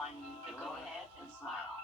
on you to go ahead and smile.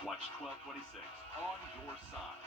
Watch 1226 on your side,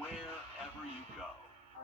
wherever you go.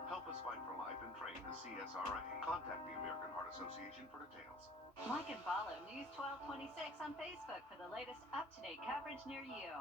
Help us fight for life and train the CSRA. Contact the American Heart Association for details. Like and follow News 1226 on Facebook for the latest up-to-date coverage near you.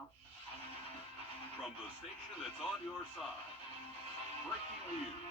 From the station that's on your side, breaking news.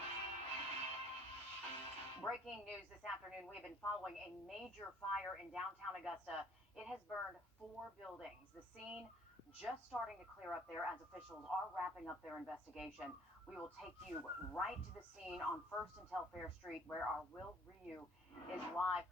Breaking news this afternoon, we've been following a major fire in downtown Augusta. It has burned 4 buildings. The scene just starting to clear up there as officials are wrapping up their investigation. We will take you right to the scene on 1st and Telfair Street, where our Wrdw is live.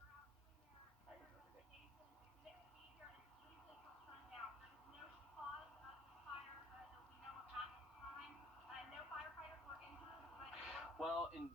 Well, and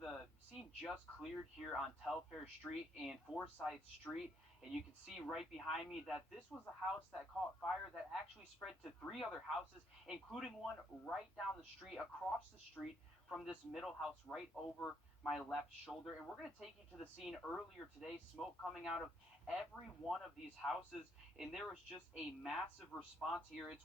the scene just cleared here on Telfair Street and Forsyth Street, and you can see right behind me that this was the house that caught fire that actually spread to 3 other houses, including one right down the street, across the street from this middle house right over my left shoulder. And we're going to take you to the scene earlier today, smoke coming out of every one of these houses, and there was just a massive response here. It's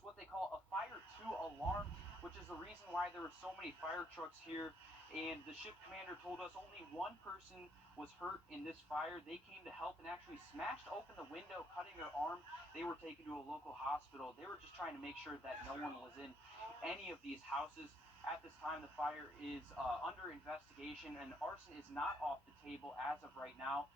what they call a fire 2 alarm, which is the reason why there were so many fire trucks here. And the shift commander told us only 1 person was hurt in this fire. They came to help and actually smashed open the window, cutting their arm. They were taken to a local hospital. They were just trying to make sure that no one was in any of these houses. At this time, the fire is under investigation, and arson is not off the table as of right now.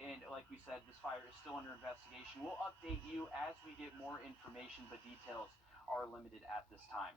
And like we said, this fire is still under investigation. We'll update you as we get more information, but details are limited at this time.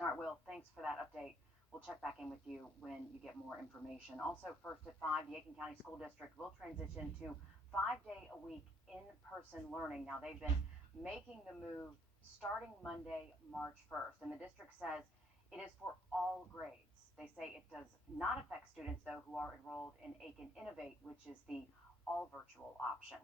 All right, Will, thanks for that update. We'll check back in with you when you get more information. Also, first at 5, the Aiken County School District will transition to 5-day-a-week in-person learning. Now, they've been making the move starting Monday, March 1st, and the district says it is for all grades. They say it does not affect students, though, who are enrolled in Aiken Innovate, which is the all-virtual option.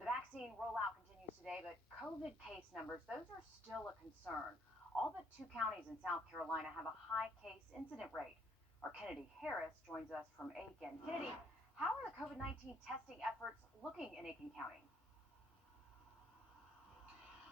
The vaccine rollout continues today, but COVID case numbers, those are still a concern. All but 2 counties in South Carolina have a high case incident rate. Our Kennedy Harris joins us from Aiken. Kennedy, how are the COVID-19 testing efforts looking in Aiken County?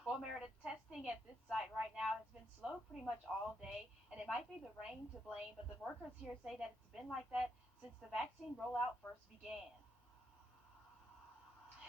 Well, Meredith, testing at this site right now has been slow pretty much all day, and it might be the rain to blame, but the workers here say that it's been like that since the vaccine rollout first began.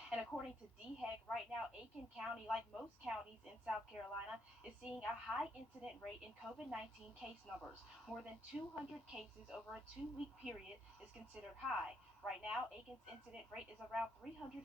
And according to DHEC, right now, Aiken County, like most counties in South Carolina, is seeing a high incident rate in COVID-19 case numbers. More than 200 cases over a 2-week period is considered high. Right now, Aiken's incident rate is around 352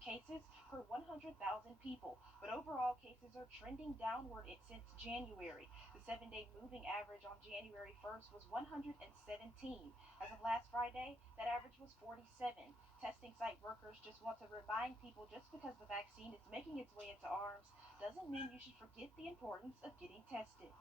cases per 100,000 people. But overall, cases are trending downward since January. The 7-day moving average on January 1st was 117. As of last Friday, that average was 47. Testing site workers just want to remind people just because the vaccine is making its way into arms doesn't mean you should forget the importance of getting tested.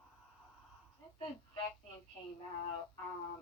Since the vaccine came out,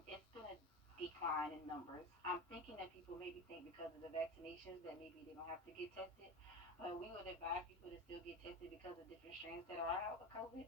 it's going to decline in numbers. I'm thinking that people maybe think because of the vaccinations that maybe they don't have to get tested. But we would advise people to still get tested because of different strains that are out with COVID.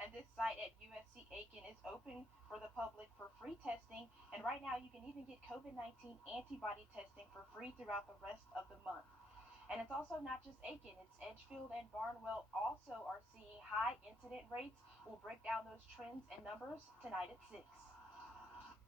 And this site at USC Aiken is open for the public for free testing. And right now, you can even get COVID-19 antibody testing for free throughout the rest of the month. And it's also not just Aiken. It's Edgefield and Barnwell also are seeing high incident rates. We'll break down those trends and numbers tonight at 6.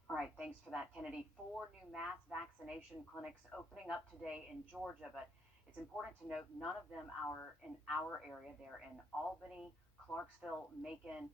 All right, thanks for that, Kennedy. 4 new mass vaccination clinics opening up today in Georgia, but it's important to note none of them are in our area. They're in Albany, Clarksville, Macon,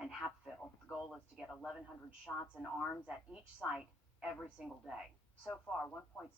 and Hapville. The goal is to get 1,100 shots in arms at each site every single day. So far, 1.75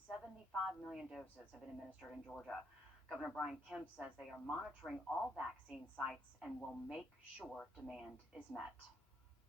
million doses have been administered in Georgia. Governor Brian Kemp says they are monitoring all vaccine sites and will make sure demand is met.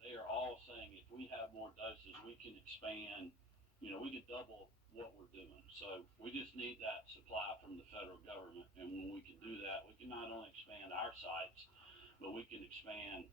They are all saying if we have more doses, we can expand, we could double what we're doing. So we just need that supply from the federal government. And when we can do that, we can not only expand our sites, but we can expand,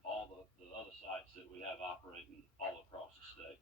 all the other sites that we have operating all across the state.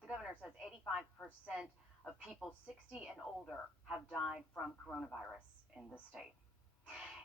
The governor says 85% of people 60 and older have died from coronavirus in the state.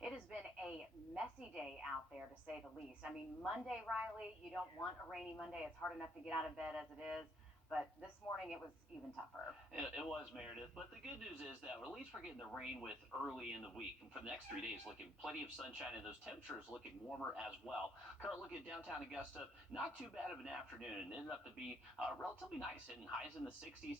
It has been a messy day out there, to say the least. I mean, Monday, Riley, you don't want a rainy Monday. It's hard enough to get out of bed as it is. But this morning it was even tougher. It was, Meredith. But the good news is that at least we're getting the rain with early in the week. And for the next 3 days, looking plenty of sunshine and those temperatures looking warmer as well. Current look at downtown Augusta, not too bad of an afternoon. It ended up to be relatively nice, and highs in the 60s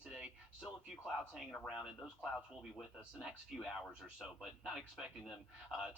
today. Still a few clouds hanging around, and those clouds will be with us the next few hours or so, but not expecting them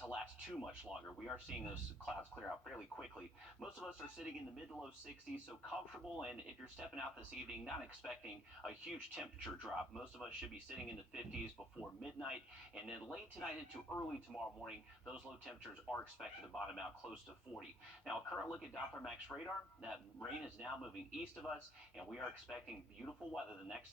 to last too much longer. We are seeing those clouds clear out fairly quickly. Most of us are sitting in the mid to low 60s, so comfortable. And if you're stepping out this evening, not expecting a huge temperature drop. Most of us should be sitting in the 50s before midnight, and then late tonight into early tomorrow morning, those low temperatures are expected to bottom out close to 40. Now, a current look at Doppler Max radar, that rain is now moving east of us, and we are expecting beautiful weather the next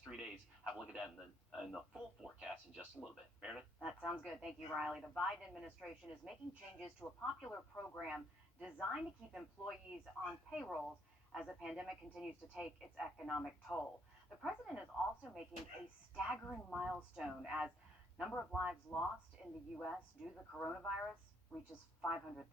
3 days. Have a look at that in the full forecast in just a little bit. Meredith? That sounds good. Thank you, Riley. The Biden administration is making changes to a popular program designed to keep employees on payrolls as the pandemic continues to take its economic toll. The president is also making a staggering milestone as number of lives lost in the U.S. due to the coronavirus reaches 500,000.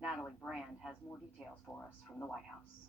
Natalie Brand has more details for us from the White House.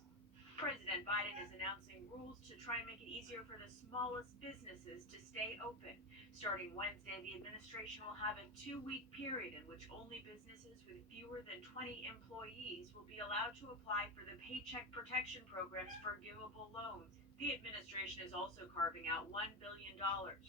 President Biden is announcing rules to try and make it easier for the smallest businesses to stay open. Starting Wednesday, the administration will have a 2-week period in which only businesses with fewer than 20 employees will be allowed to apply for the Paycheck protection program's forgivable loans. The administration is also carving out $1 billion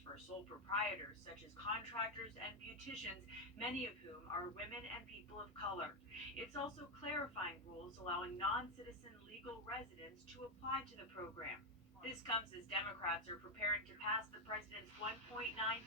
for sole proprietors such as contractors and beauticians, many of whom are women and people of color. It's also clarifying rules allowing non-citizen legal residents to apply to the program. This comes as Democrats are preparing to pass the president's $1.9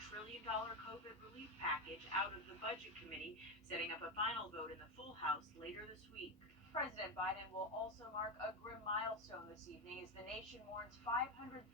trillion COVID relief package out of the Budget Committee, setting up a final vote in the full House later this week. President Biden will also mark a grim milestone this evening as the nation mourns 500,000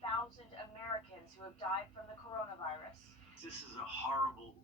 Americans who have died from the coronavirus. This is a horrible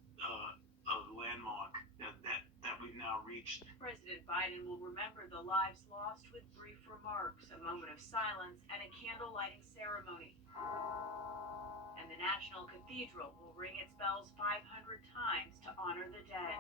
landmark that we've now reached. President Biden will remember the lives lost with brief remarks, a moment of silence, and a candle lighting ceremony. And the National Cathedral will ring its bells 500 times to honor the dead.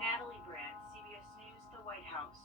Natalie Brand, CBS News, the White House.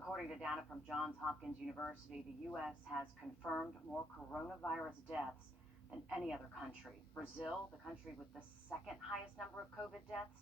According to data from Johns Hopkins University, the U.S. has confirmed more coronavirus deaths than any other country. Brazil, the country with the second highest number of COVID deaths,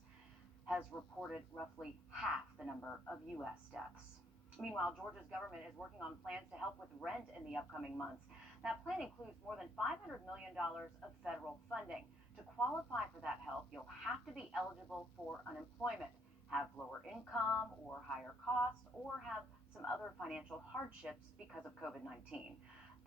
has reported roughly half the number of U.S. deaths. Meanwhile, Georgia's government is working on plans to help with rent in the upcoming months. That plan includes more than $500 million of federal funding. To qualify for that help, you'll have to be eligible for unemployment, have lower income or higher costs, or have some other financial hardships because of COVID-19.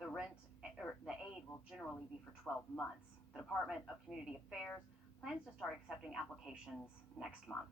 The aid will generally be for 12 months. The Department of Community Affairs plans to start accepting applications next month.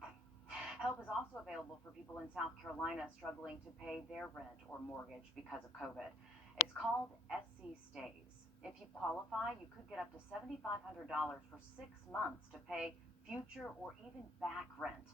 Help is also available for people in South Carolina struggling to pay their rent or mortgage because of COVID. It's called SC Stays. If you qualify, you could get up to $7,500 for 6 months to pay future or even back rent.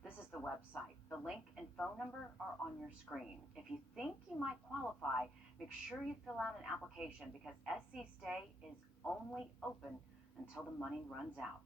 This is the website. The link and phone number are on your screen. If you think you might qualify, make sure you fill out an application because SC Stay is only open until the money runs out.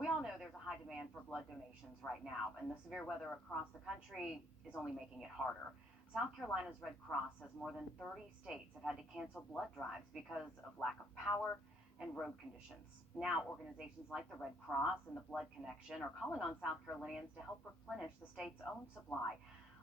We all know there's a high demand for blood donations right now, and the severe weather across the country is only making it harder. South Carolina's Red Cross says more than 30 states have had to cancel blood drives because of lack of power and road conditions. Now, organizations like the Red Cross and the Blood Connection are calling on South Carolinians to help replenish the state's own supply,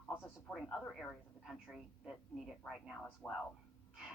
also supporting other areas of the country that need it right now as well.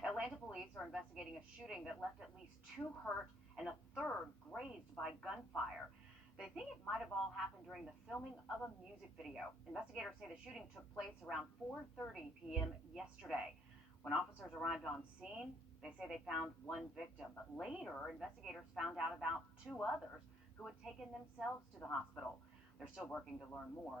Atlanta police are investigating a shooting that left at least 2 hurt and a third grazed by gunfire. They think it might have all happened during the filming of a music video. Investigators say the shooting took place around 4:30 p.m. yesterday. When officers arrived on scene, they say they found 1 victim, but later investigators found out about 2 others who had taken themselves to the hospital. They're still working to learn more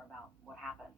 about what happened.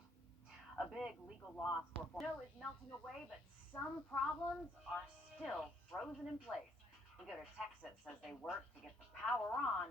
A big legal loss for snow is melting away, but some problems are still frozen in place. We go to Texas as they work to get the power on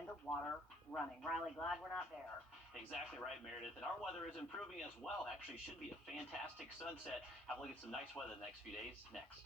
and the water running. Riley, glad we're not there. Exactly right, Meredith. And our weather is improving as well. Actually, should be a fantastic sunset. Have a look at some nice weather the next few days. Next.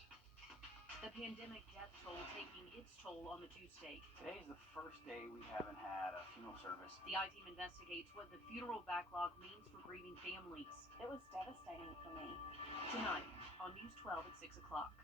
The pandemic death toll taking its toll on the two states. Today's the first day we haven't had a funeral service. The I-team investigates what the funeral backlog means for grieving families. It was devastating for me. Tonight on News 12 at 6 o'clock.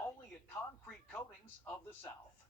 Only at concrete coatings of the South.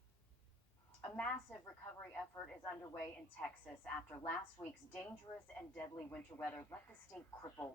A massive recovery effort is underway in Texas after last week's dangerous and deadly winter weather left the state crippled.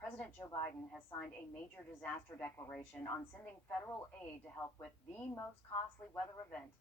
President Joe Biden has signed a major disaster declaration on sending federal aid to help with the most costly weather event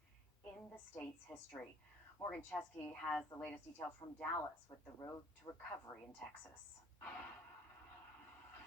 in the state's history. Morgan Chesky has the latest details from Dallas with the road to recovery in Texas.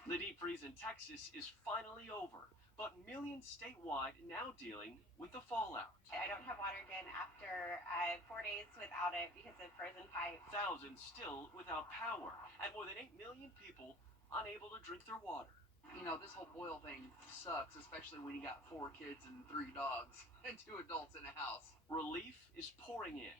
The deep freeze in Texas is finally over, but millions statewide now dealing with the fallout. I don't have water again after 4 days without it because of frozen pipes. Thousands still without power, and more than 8 million people unable to drink their water. You know, this whole boil thing sucks, especially when you got 4 kids and 3 dogs and 2 adults in a house. Relief is pouring in.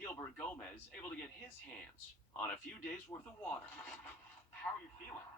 Gilbert Gomez able to get his hands on a few days worth of water. How are you feeling?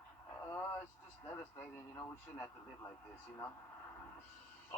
It's just devastating. You know, we shouldn't have to live like this, you know?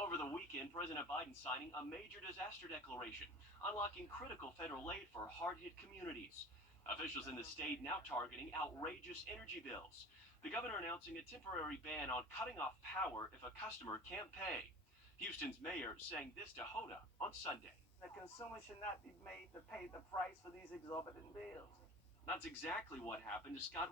Over the weekend, President Biden signing a major disaster declaration, unlocking critical federal aid for hard-hit communities. Officials in the state now targeting outrageous energy bills. The governor announcing a temporary ban on cutting off power if a customer can't pay. Houston's mayor saying this to Hoda on Sunday. The consumer should not be made to pay the price for these exorbitant bills. That's exactly what happened to Scott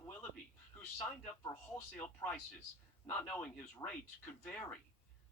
Willoughby, who signed up for wholesale prices, not knowing his rate could vary.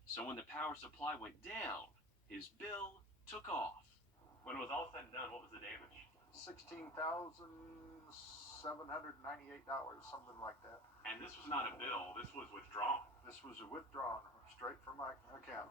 So when the power supply went down, his bill took off. When it was all said and done, what was the damage? $16,798, something like that. And this was not a bill, this was withdrawn. This was withdrawn straight from my account.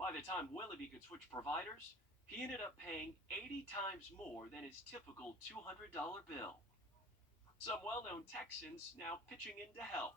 By the time Willoughby could switch providers, he ended up paying 80 times more than his typical $200 bill. Some well-known Texans now pitching in to help.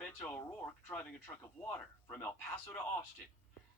Beto O'Rourke driving a truck of water from El Paso to Austin.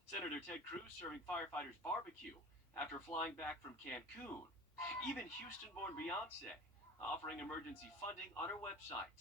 Senator Ted Cruz serving firefighters barbecue after flying back from Cancun. Even Houston-born Beyonce offering emergency funding on her website.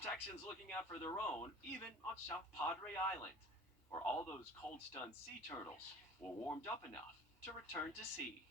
Texans looking out for their own, even on South Padre Island, where all those cold-stunned sea turtles were warmed up enough to return to sea.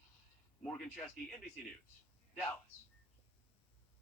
Morgan Chesky, NBC News, Dallas.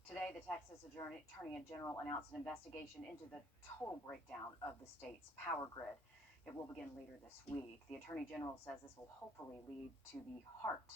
Today, the Texas Attorney General announced an investigation into the total breakdown of the state's power grid. It will begin later this week. The Attorney General says this will hopefully lead to the heart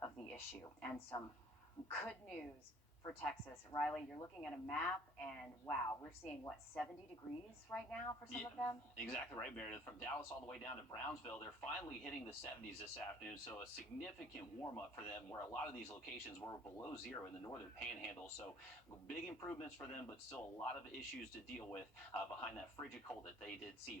of the issue and some good news for Texas. Riley, you're looking at a map, and wow, we're seeing, what, 70 degrees right now for some of them? Exactly right, Meredith. From Dallas all the way down to Brownsville, they're finally hitting the 70s this afternoon, so a significant warm-up for them, where a lot of these locations were below zero in the northern panhandle, so big improvements for them, but still a lot of issues to deal with behind that frigid cold that they did see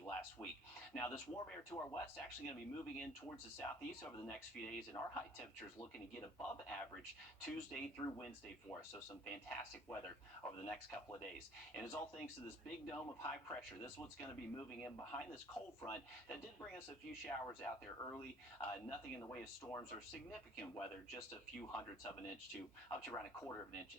last week. Now, this warm air to our west actually going to be moving in towards the southeast over the next few days, and our high temperatures looking to get above average Tuesday through Wednesday for us. So some fantastic weather over the next couple of days. And it's all thanks to this big dome of high pressure. This is what's going to be moving in behind this cold front that did bring us a few showers out there early. Nothing in the way of storms or significant weather, just a few hundredths of an inch to up to around a quarter of an inch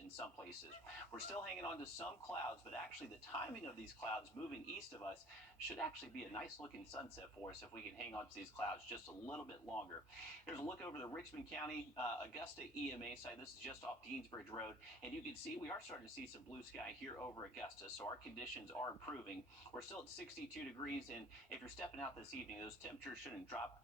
in some places. We're still hanging on to some clouds, but actually the timing of these clouds moving east of us should actually be a nice looking sunset for us if we can hang on to these clouds just a little bit longer. Here's a look over the Richmond County, Augusta EMA side. This is just off Deansbridge Road, and you can see we are starting to see some blue sky here over Augusta, so our conditions are improving. We're still at 62 degrees, and if you're stepping out this evening, those temperatures shouldn't drop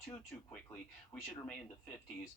too quickly. We should remain in the 50s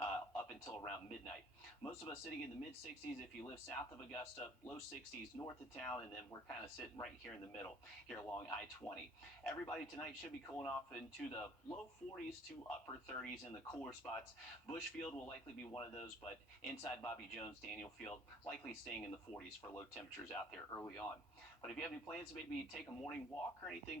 up until around midnight. Most of us sitting in the mid-60s if you live south of Augusta, low 60s north of town, and then we're kind of sitting right here in the middle, here along I-20. Everybody tonight should be cooling off into the low 40s to upper 30s in the cooler spots. Bushfield will likely be one of those, but inside Bobby Jones, Daniel Field, likely staying in the 40s for low temperatures out there early on. But if you have any plans to maybe take a morning walk or anything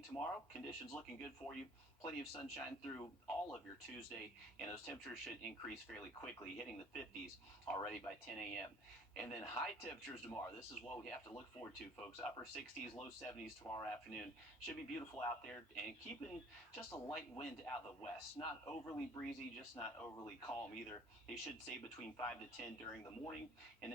tomorrow, conditions looking good for you. Plenty of sunshine through all of your Tuesday, and those temperatures should increase fairly quickly, hitting the 50s already by 10 a.m. And then high temperatures tomorrow. This is what we have to look forward to, folks. Upper 60s, low 70s tomorrow afternoon. Should be beautiful out there, and keeping just a light wind out of the west. Not overly breezy, just not overly calm either. It should stay between 5 to 10 during the morning, and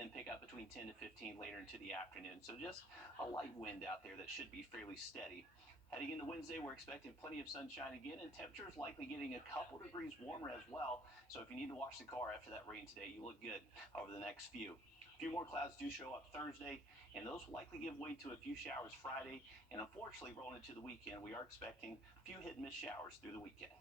then pick up between 10 to 15 later into the afternoon. So just a light wind out there that should be fairly steady. Heading into Wednesday, we're expecting plenty of sunshine again, and temperatures likely getting a couple degrees warmer as well. So if you need to wash the car after that rain today, you look good over the next few. A few more clouds do show up Thursday, and those will likely give way to a few showers Friday. And unfortunately, rolling into the weekend, we are expecting a few hit-and-miss showers through the weekend.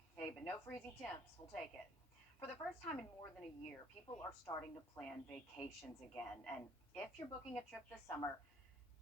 Hey, but no freezing temps. We'll take it. For the first time in more than a year, people are starting to plan vacations again. And if you're booking a trip this summer,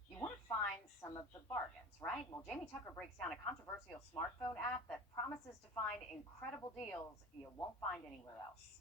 you want to find some of the bargains, right? Well, Jamie Tucker breaks down a controversial smartphone app that promises to find incredible deals you won't find anywhere else.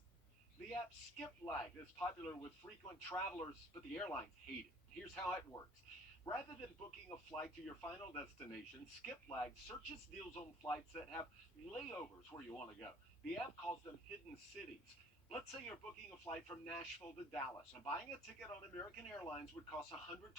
The app Skip is popular with frequent travelers, but the airlines hate it. Here's how it works. Rather than booking a flight to your final destination, Skip searches deals on flights that have layovers where you want to go. The app calls them hidden cities. Let's say you're booking a flight from Nashville to Dallas, and buying a ticket on American Airlines would cost $126.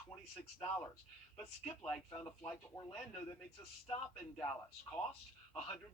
But Skip found a flight to Orlando that makes a stop in Dallas. Cost $103.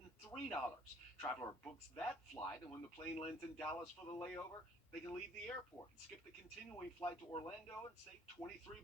Traveler books that flight, and when the plane lands in Dallas for the layover, they can leave the airport and skip the continuing flight to Orlando and save $23.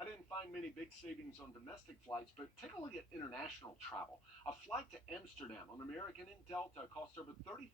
I didn't find many big savings on domestic flights, but take a look at international travel. A flight to Amsterdam on American and Delta cost over $3,500.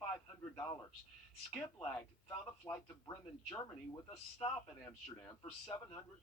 Skip found a flight to Bremen, Germany with a stop at Amsterdam for $744.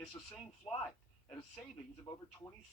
It's the same flight at a savings of over $2,700.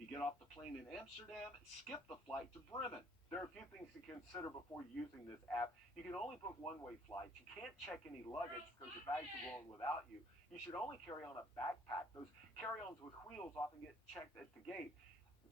You get off the plane in Amsterdam and skip the flight to Bremen. There are a few things to consider before using this app. You can only book one-way flights. You can't check any luggage because your bags are going without you. You should only carry on a backpack. Those carry-ons with wheels often get checked at the gate.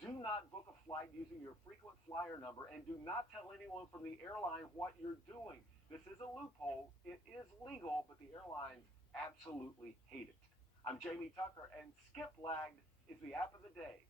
Do not book a flight using your frequent flyer number, and do not tell anyone from the airline what you're doing. This is a loophole. It is legal, but the airlines absolutely hate it. I'm Jamie Tucker, and Skip is the app of the day.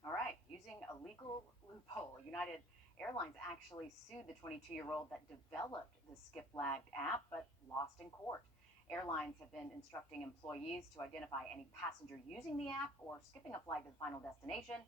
All right, using a legal loophole, United Airlines actually sued the 22-year-old that developed the Skip app, but lost in court. Airlines have been instructing employees to identify any passenger using the app or skipping a flight to the final destination,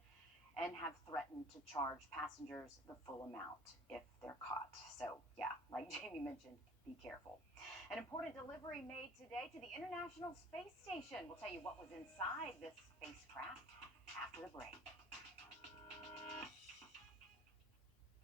and have threatened to charge passengers the full amount if they're caught. So, yeah, like Jamie mentioned, be careful. An important delivery made today to the International Space Station. We'll tell you what was inside this spacecraft after the break.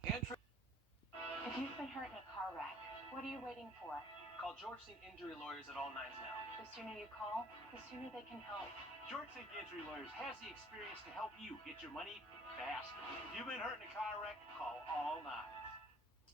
If you've been hurt in a car wreck, what are you waiting for? Call George Sink Injury Lawyers at all nines now. The sooner you call, the sooner they can help. George Sink Injury Lawyers has the experience to help you get your money faster. If you've been hurt in a car wreck, call all nines.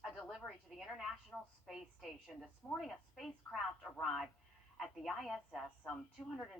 A delivery to the International Space Station. This morning, a spacecraft arrived at the ISS some 262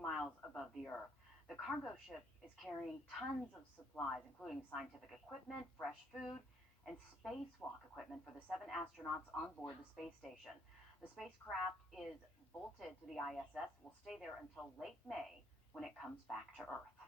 miles above the Earth. The cargo ship is carrying tons of supplies, including scientific equipment, fresh food, and spacewalk equipment for the 7 astronauts on board the space station. The spacecraft is bolted to the ISS, will stay there until late May when it comes back to Earth.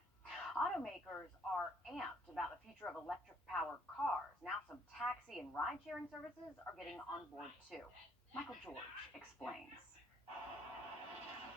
Automakers are amped about the future of electric-powered cars. Now some taxi and ride-sharing services are getting on board too. Michael George explains.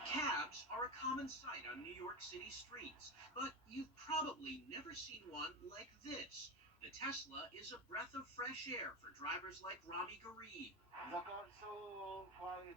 Cabs are a common sight on New York City streets, but you've probably never seen one like this. The Tesla is a breath of fresh air for drivers like Rami Gharib. The car's so quiet,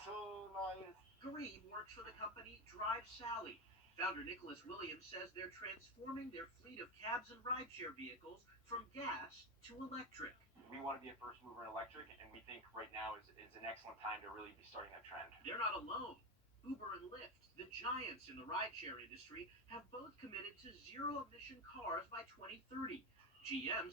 so nice. Gharib works for the company Drive Sally. Founder Nicholas Williams says they're transforming their fleet of cabs and rideshare vehicles from gas to electric. We want to be a first mover in electric, and we think right now is an excellent time to really be starting that trend. They're not alone. Uber and Lyft, the giants in the rideshare industry, have both committed to zero-emission cars by 2030. GM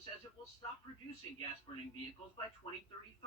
says it will stop producing gas-burning vehicles by 2035.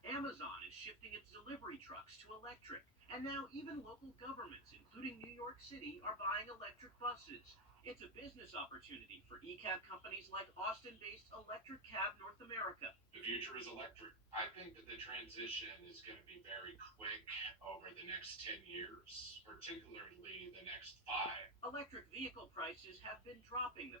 Amazon is shifting its delivery trucks to electric. And now even local governments, including New York City, are buying electric buses. It's a business opportunity for e-cab companies like Austin-based Electric Cab North America. The future is electric. I think that the transition is going to be very quick over the next 10 years, particularly the next 5. Electric vehicle prices have been dropping the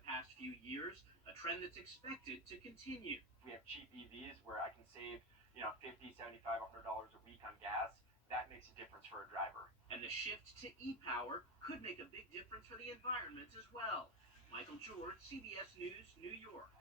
past few years, a trend that's expected to continue. We have cheap EVs where I can save $50, $75, $100 a week on gas, that makes a difference for a driver. And the shift to e-power could make a big difference for the environment as well. Michael George, CBS News, New York.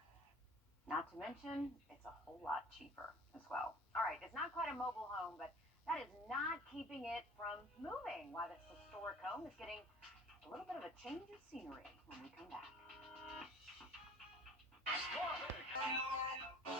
Not to mention, it's a whole lot cheaper as well. All right, it's not quite a mobile home, but that is not keeping it from moving. Why this historic home is getting a little bit of a change of scenery when we come back.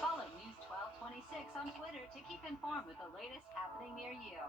Follow News 1226 on Twitter to keep informed with the latest happening near you.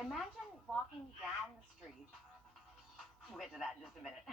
Imagine walking down the street. We'll get to that in just a minute.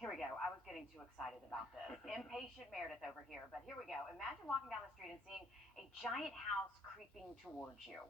Here we go. I was getting too excited about this. Impatient Meredith over here, but here we go. Imagine walking down the street and seeing a giant house creeping towards you.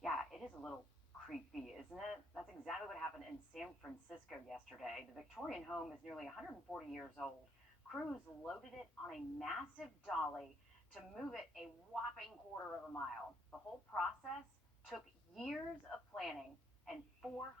Yeah, it is a little creepy, isn't it? That's exactly what happened in San Francisco yesterday. The Victorian home is nearly 140 years old. Crews loaded it on a massive dolly to move it a whopping quarter of a mile. The whole process took years of planning and $400,000.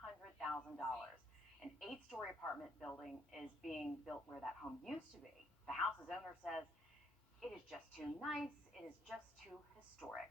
An 8-story apartment building is being built where that home used to be. The house's owner says it is just too nice, it is just too historic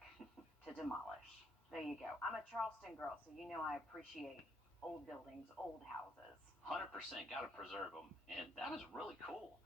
to demolish. There you go. I'm a Charleston girl, so you know I appreciate old buildings, old houses. 100% got to preserve them, and that is really cool.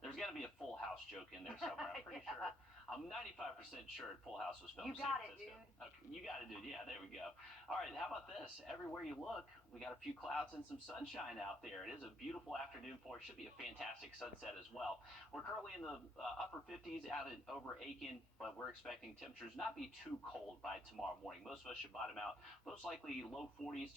There's got to be a Full House joke in there somewhere, I'm pretty sure. I'm 95% sure Full House was filmed. You got it, dude. Okay, you got it, dude. Yeah, there we go. All right, how about this? Everywhere you look, we got a few clouds and some sunshine out there. It is a beautiful afternoon for it. Should be a fantastic sunset as well. We're currently in the upper 50s out over Aiken, but we're expecting temperatures not be too cold by tomorrow morning. Most of us should bottom out most likely low 40s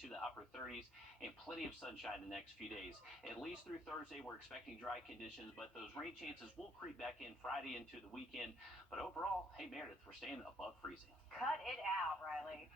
to the upper 30s and plenty of sunshine the next few days. At least through Thursday, we're expecting dry conditions, but those rain chances will creep back in Friday into the weekend. But overall, hey, Meredith, we're staying above freezing. Cut it out, Riley.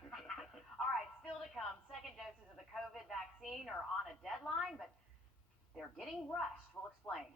All right, still to come. Second doses of the COVID vaccine are on a deadline, but they're getting rushed. We'll explain.